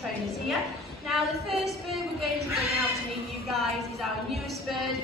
trainers here. Now the first bird we're going to bring out to meet you guys is our newest bird.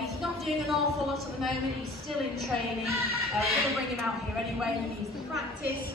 He's not doing an awful lot at the moment, he's still in training. We're going to bring him out here anyway, he needs to practice.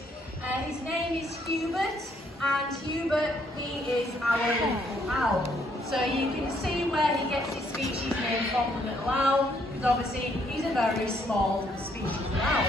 His name is Hubert, and Hubert, he is our little owl. So you can see where he gets his species name from, the little owl, because obviously he's a very small species of owl.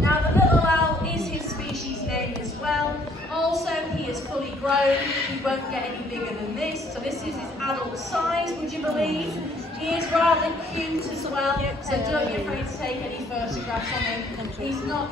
Now the little owl is his species name as well. Also, he is fully grown, he won't get any bigger than this. So this is his adult size, would you believe? He is rather cute as well, so don't be afraid to take any photographs on him.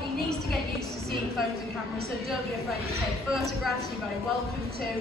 He needs to get used to seeing phones and cameras, so don't be afraid to take photographs, you're very welcome to.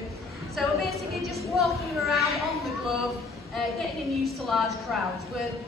So we're basically just walking around on the glove, getting him used to large crowds.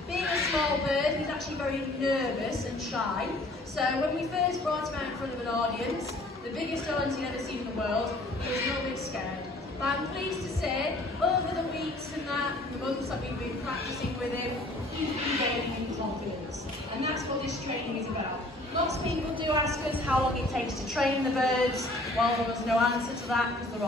Being a small bird, he's actually very nervous and shy. So when we first brought him out in front of an audience, the biggest audience he'd ever seen in the world, he was a little bit scared. But I'm pleased to say, over the weeks and the months that we've been practicing with him, he's been gaining in confidence. And that's what this training is about. Lots of people do ask us how long it takes to train the birds. Well, there was no answer to that because they're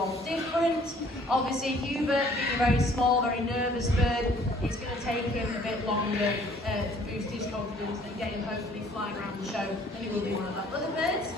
all different. Obviously, Hubert, being a very small, very nervous bird, it's going to take him a bit longer to boost his confidence and get him hopefully flying around the show than he will be one of our other birds.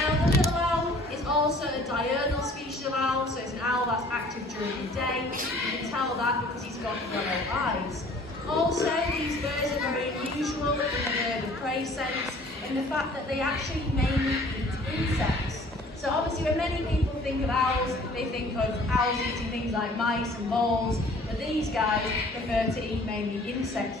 Now, the little owl is also a diurnal species of owl, so it's an owl that's active during the day. You can tell that because he's got yellow eyes. Also, these birds are very unusual in the bird of prey sense, in the fact that they actually mainly eat insects. So obviously when many people think of owls, they think of owls eating things like mice and moles, but these guys prefer to eat mainly insects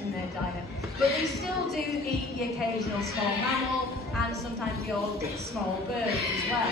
in their diet. But they still do eat the occasional small mammal and sometimes the odd small bird as well.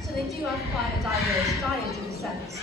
So they do have quite a diverse diet in a sense.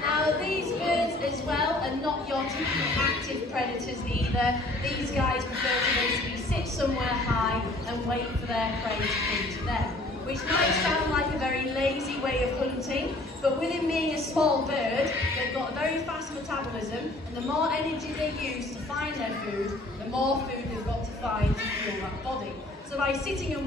Now these birds as well are not your typical active predators either. These guys prefer to basically sit somewhere high and wait for their prey to come to them. Which might sound like a very lazy way of hunting, but with him being a small bird, they've got a very fast metabolism, and the more energy they use to find their food, the more food they've got to find to fuel that body. So by sitting and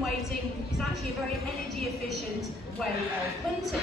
waiting, it's actually a very energy efficient way of hunting.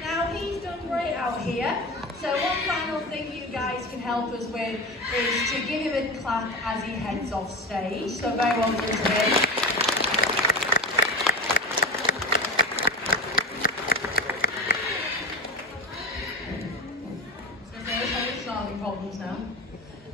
Now he's done great out here, so one final thing you guys can help us with is to give him a clap as he heads off stage, so very well done to him. Problems now.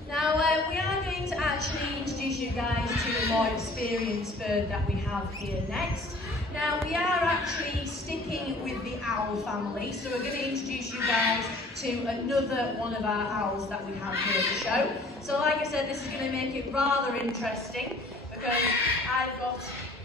Now we are going to actually introduce you guys to a more experienced bird that we have here next. Now we are actually sticking with the owl family, so we're going to introduce you guys to another one of our owls that we have here at the show. So like I said, this is going to make it rather interesting because I've got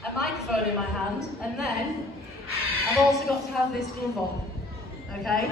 a microphone in my hand and then I've also got to have this glove on, okay?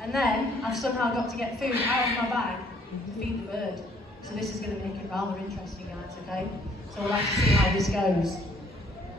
And then I've somehow got to get food out of my bag to feed the bird. So this is going to make it rather interesting, guys, okay? So we'll have to see how this goes.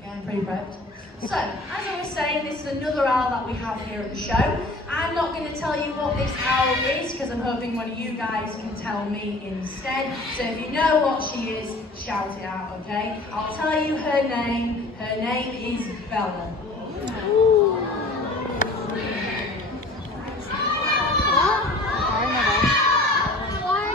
Yeah, I'm pretty prepped. So, as I was saying, this is another owl that we have here at the show. I'm not going to tell you what this owl is, because I'm hoping one of you guys can tell me instead. So if you know what she is, shout it out, okay? I'll tell you her name. Her name is Bella.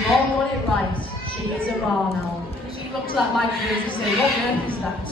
You all got it right. She is a barn owl. She looked to that microphone to say, what on earth is that?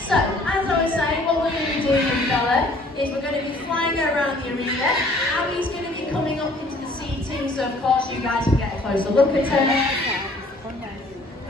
So, as I was saying, what we're going to be doing with Bella is we're going to be flying her around the arena. Abby's going to be coming up into the seating, so of course you guys can get a closer look at her.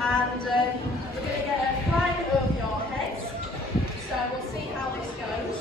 And we're going to get her flying over your heads. So we'll see how this goes.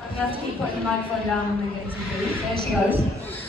I'm going to have to keep putting the microphone down and get some food. There she goes.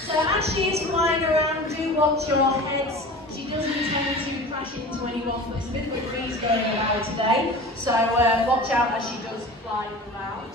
So as she is flying around, do watch your heads. She doesn't intend to crash into anyone, but there's a bit of a breeze going about today. So watch out as she does fly around.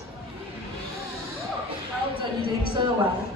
Well done, you're doing so well.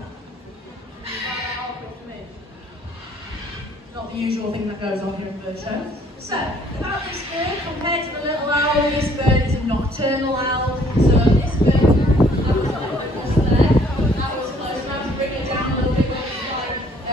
Not the usual thing that goes on here in bird show. So, about this bird, compared to the little owl, this bird is a nocturnal owl. So this bird, that was there. That was close. I have to bring her down a little bit when we fly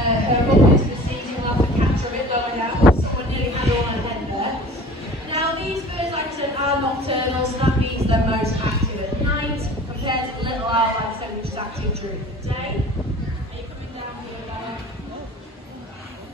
her up into the seat. We'll have to catch her a bit lower down. Someone nearly had her on her head there. Now these are nocturnal, so that means they're most active at night, compared to the little owl, like I said, which is active during the day. Are you coming down here, Bella?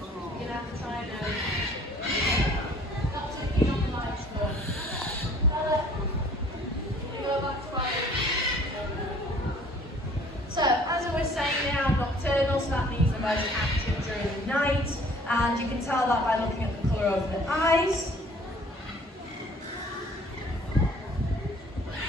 You're going to have to try and not to be on the microphone. Bella, can you go back to our... So, as I was saying, they are nocturnal, so that means they're most active during the night, and you can tell that by looking at the colour of their eyes.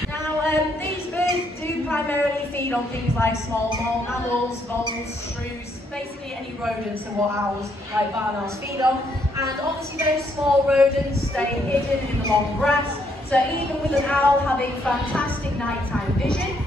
Now, these birds do primarily feed on things like small mammals, voles, shrews, basically any rodents and what owls, like barn owls, feed on. And obviously those small rodents stay hidden in the long grass, so even with an owl having fantastic nighttime vision,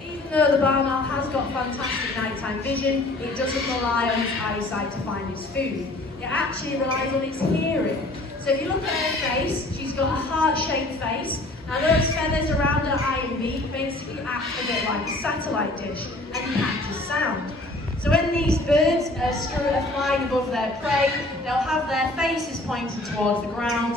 even though the barn owl has got fantastic nighttime vision, it doesn't rely on its eyesight to find its food. It actually relies on its hearing. So if you look at her face, she's got a heart-shaped face, and those feathers around her eye and beak basically act a bit like a satellite dish and captures sound. So when these birds are flying above their prey, they'll have their faces pointed towards the ground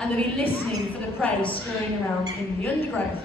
and they'll be listening for the prey scurrying around in the undergrowth.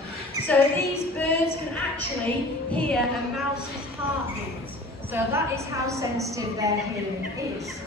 So these birds can actually hear a mouse's heartbeat. So that is how sensitive their hearing is.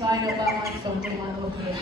Line up that microphone, don't like the look of it.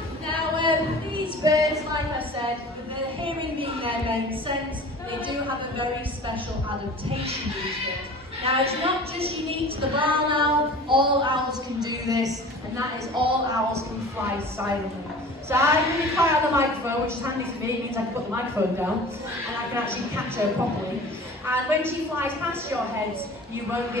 Now, these birds, like I said, with their hearing being their main sense, they do have a very special adaptation, these birds. Now, it's not just unique to the barn owl, all owls can do this, and that is all owls can fly silently. So I'm really quiet on the microphone, which is handy for me, it means I can put the microphone down, and I can actually catch her properly. And when she flies past your heads, you won't be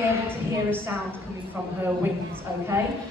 able to hear a sound coming from her wings, okay?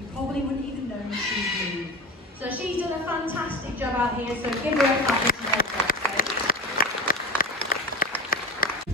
You probably wouldn't even know she's moved. So she's done a fantastic job out here, so give her a clap.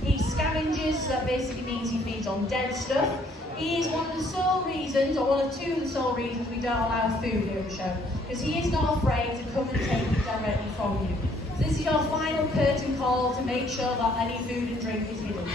He scavenges, so that basically means he feeds on dead stuff. He is one of the sole reasons, or one of two of the sole reasons we don't allow food here at the show, because he is not afraid to come and take it directly from you. So this is your final curtain call to make sure that any food and drink is hidden,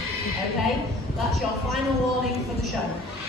okay? That's your final warning for the show.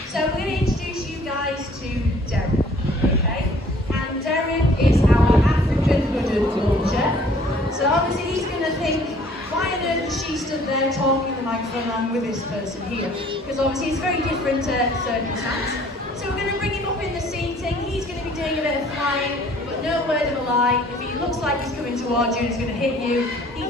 So we're going to introduce you guys to Derek, okay? And Derek is our African hooded vulture. So obviously he's going to think, why on earth is she stood there talking in the microphone and with this person here? Because obviously it's very different circumstance. So we're going to bring him up in the seating. He's going to be doing a bit of flying, but no word of a lie. If he looks like he's coming towards you and he's going to hit you, he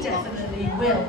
definitely will.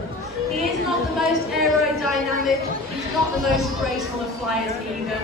He is not the most aerodynamic, he's not the most graceful of flyers either,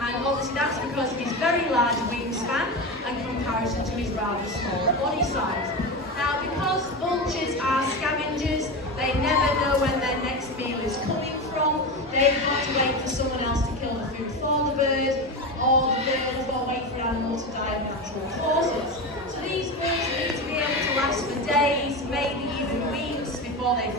and obviously that's because of his very large wingspan in comparison to his rather small body size. Now, because vultures are scavengers, they never know when their next meal is coming from. They've got to wait for someone else to kill the food for the bird, or the bird has got to wait for the animal to die of natural causes. So these birds need to be able to last for days, maybe even weeks, before they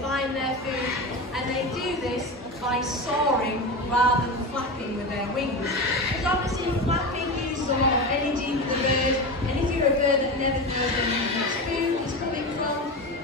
find their food, and they do this by soaring rather than flapping with their wings. Because obviously flapping uses a lot of energy for the bird, and if you're a bird that never knows where the next food is coming from,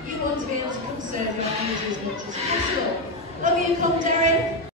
you want to be able to conserve your energy as much as possible. Love you, come Derek.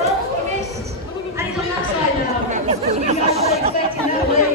Oh, you missed, and he's on that side now. You guys are expecting that way.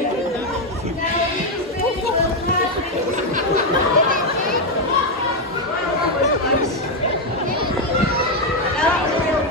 Now, these birds will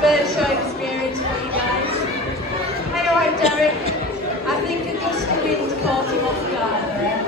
bird show experience for you guys. Hey, alright Derek, I think a gust of wind caught him off guard there.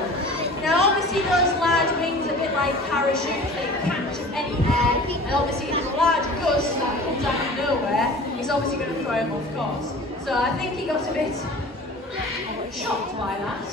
Now obviously those large wings are a bit like parachutes, they catch any air, and obviously if there's a large gust that comes out of nowhere, it's obviously going to throw him off course. So I think he got a bit shocked by that.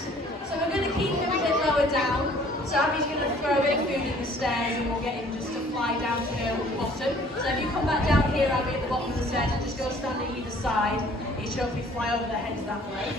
So we're going to keep him a bit lower down. So Abby's going to throw a bit of food in the stairs and we'll get him just to fly down to her at the bottom. So if you come back down here, Abby, at the bottom of the stairs and just go stand at either side, he should hopefully fly over their heads that way.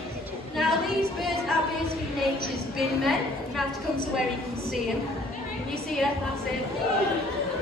Now these birds are basically nature's bin men. You have to come to where you can see them. Can you see here, that's it.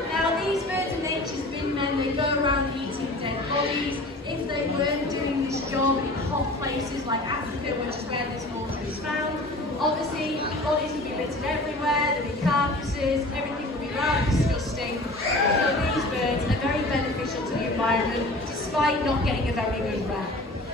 Now these birds of nature's bin men, they go around eating dead bodies. If they weren't doing this job in hot places like Africa, which is where this water is found, obviously bodies would be littered everywhere, there'd be carcasses, everything would be rather disgusting. So these birds are very beneficial to the environment, despite not getting a very good rep.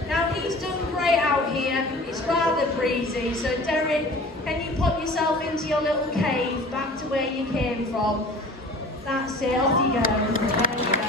Now he's done great out here, it's rather breezy, so Derek, can you pop yourself into your little cave back to where you came from? That's it, off you go. There you go.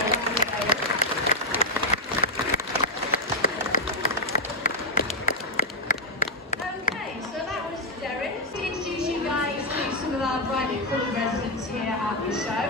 Okay, so that was Derek. To introduce you guys to some of our brightly coloured residents here at the show.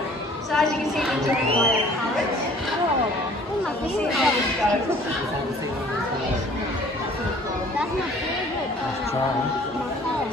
So as you can see, we're joined by a parrot. So we'll see how this goes. That's my favorite.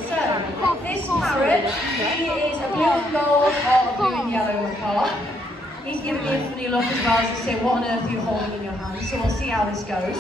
So, this parrot, he is a blue and gold or a blue and yellow macaw. He's giving me a funny look as well as to say, what on earth are you holding in your hand? So we'll see how this goes.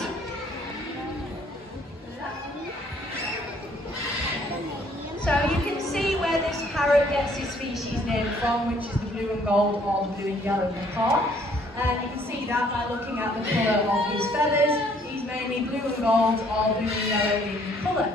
So you can see where this parrot gets his species name from, which is the blue and gold or the blue and yellow macaw. And you can see that by looking at the colour of his feathers. He's mainly blue and gold or blue and yellow in colour.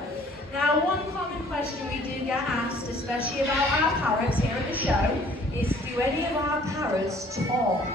Now, one common question we do get asked, especially about our parrots here at the show, is do any of our parrots talk?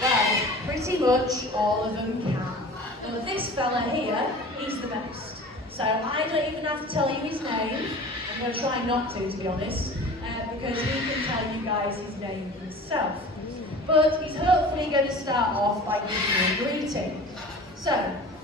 Well, pretty much all of them can. Now, this fella here, he's the best. So I don't even have to tell you his name. I'm going to try not to be honest, because he can tell you guys his name himself. But he's hopefully going to start off by giving you a greeting. So,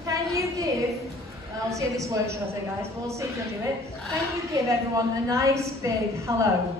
can you give, I'll see if this works, shall I say, guys, but we'll see if you'll do it. Can you give everyone a nice big hello?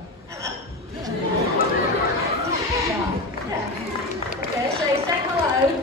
Yeah. Okay, so say hello.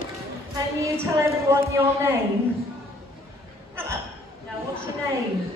Can you tell everyone your name? Now, what's your name?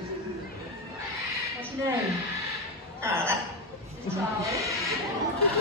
What's your name? Charlie.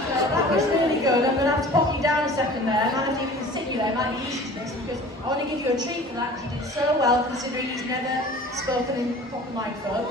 So that was really good. I'm going to have to pop you down a second there. I might have to even sit you there. I might be used to this because I want to give you a treat for that. You did so well considering he's never spoken in proper microphone.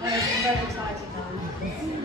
I'm very excited now.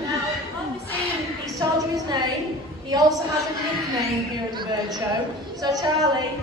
Now, obviously, he's told you his name. He also has a nickname here at the Bird Show. So, Charlie,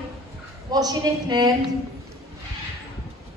what's your nickname?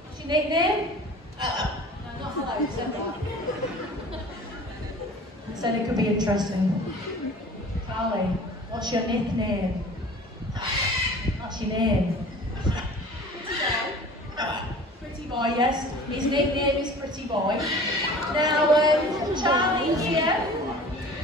What's your nickname? No, not hello, you said that. I said it could be interesting. Charlie, what's your nickname? What's your name? Pretty Boy, yes. His nickname is Pretty Boy. Now, Charlie here,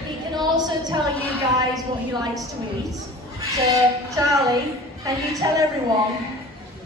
he can also tell you guys what he likes to eat. So, Charlie, can you tell everyone,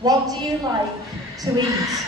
what do you like to eat?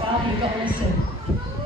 Well, you've got to listen.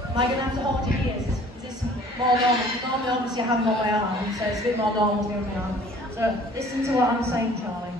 Am I going to have to hold your ears? Is this more normal? Normally, obviously, I have them on my arm, so it's a bit more normal to be on my arm. So, listen to what I'm saying, Charlie.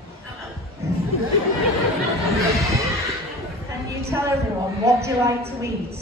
Can you tell everyone, what do you like to eat?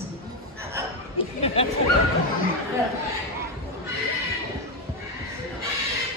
Yeah.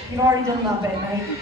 You've already done that bit, mate.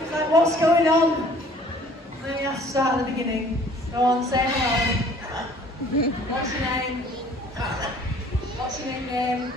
It's like, what's going on? Let me have to start at the beginning. Go on, say hello. What's your name? What's your nickname?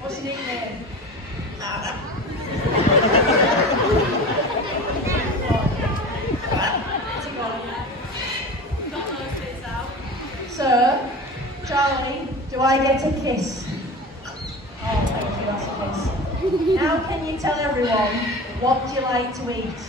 What's your nickname? So, Charlie, do I get a kiss? Oh, thank you, that's a kiss. Now can you tell everyone, what do you like to eat?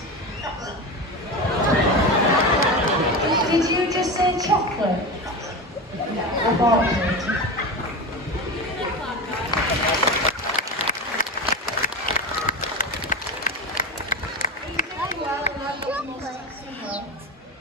Did you just say chocolate? I thought you did.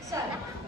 So,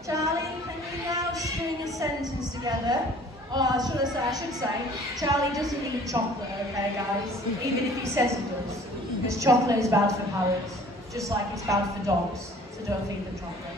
Charlie, can you now string a sentence together? Oh, I should say, Charlie doesn't eat chocolate, okay guys? Even if he says he does. Because chocolate is bad for parrots, just like it's bad for dogs, so don't feed them chocolate.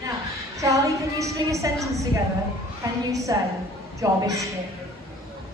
Now, Charlie, can you string a sentence together? Can you say, job is skip?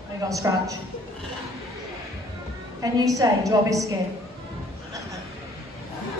Oh, you got a scratch. Can you say, job is skip?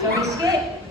Job is skip?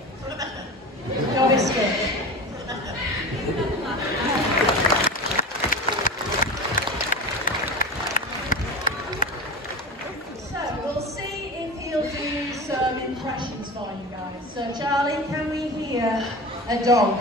So Charlie, can we hear a dog?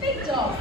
Big dog.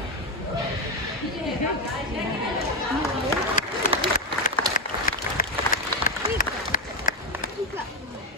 Did you hear that, guys?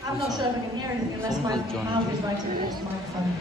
I'm not sure if I can hear anything unless my mouth is right to the next microphone.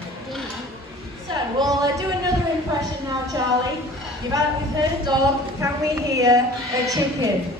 So we'll do another impression now, Charlie. You've heard a dog. Can we hear a chicken?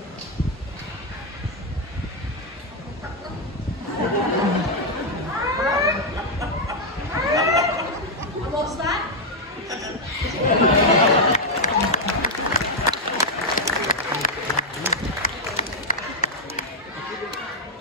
And what's that?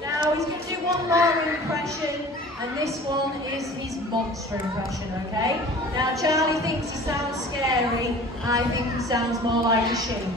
Now he's going to do one more impression, and this one is his monster impression, okay? Now Charlie thinks he sounds scary, I think he sounds more like a sheep,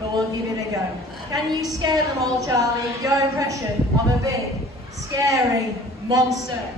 but we'll give it a go. Can you scare them all, Charlie? Your impression of a big, scary monster.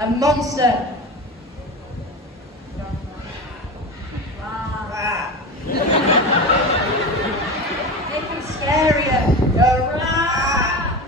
A monster. Wow. Make him scarier. Go rah.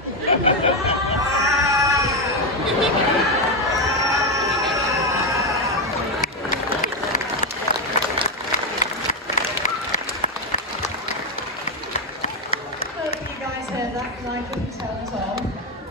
Hope you guys heard that because I couldn't tell at all.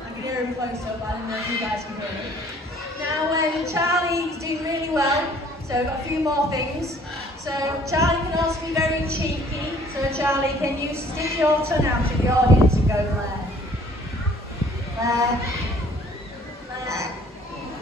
I could hear him close up, I didn't know if you guys could hear it. Now Charlie's doing really well, so we've got a few more things. So Charlie can also be very cheeky. So Charlie, can you stick your tongue out to the audience and go there? There. There.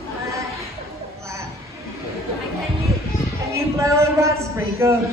There. There. And can you blow a raspberry? Good.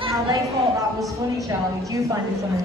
Now they thought that was funny, Charlie. Do you find it funny?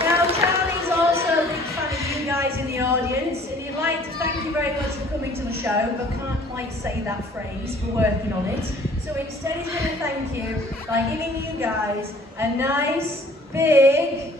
Now Charlie's also a big fan of you guys in the audience, and he'd like to thank you very much for coming to the show, but can't quite say that phrase. We're working on it. So instead he's going to thank you by giving you guys a nice big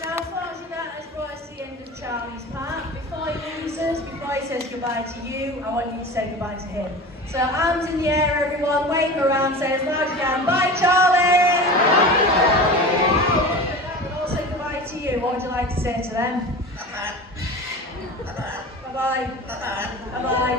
Now unfortunately that has brought us to the end of Charlie's part. Before he leaves us, before he says goodbye to you, I want you to say goodbye to him. So arms in the air everyone, wave around, say as loud as you can, bye Charlie! And also goodbye to you, what would you like to say to them? Bye-bye. Bye-bye. Bye-bye.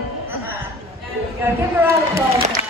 There we go, give him a round of applause.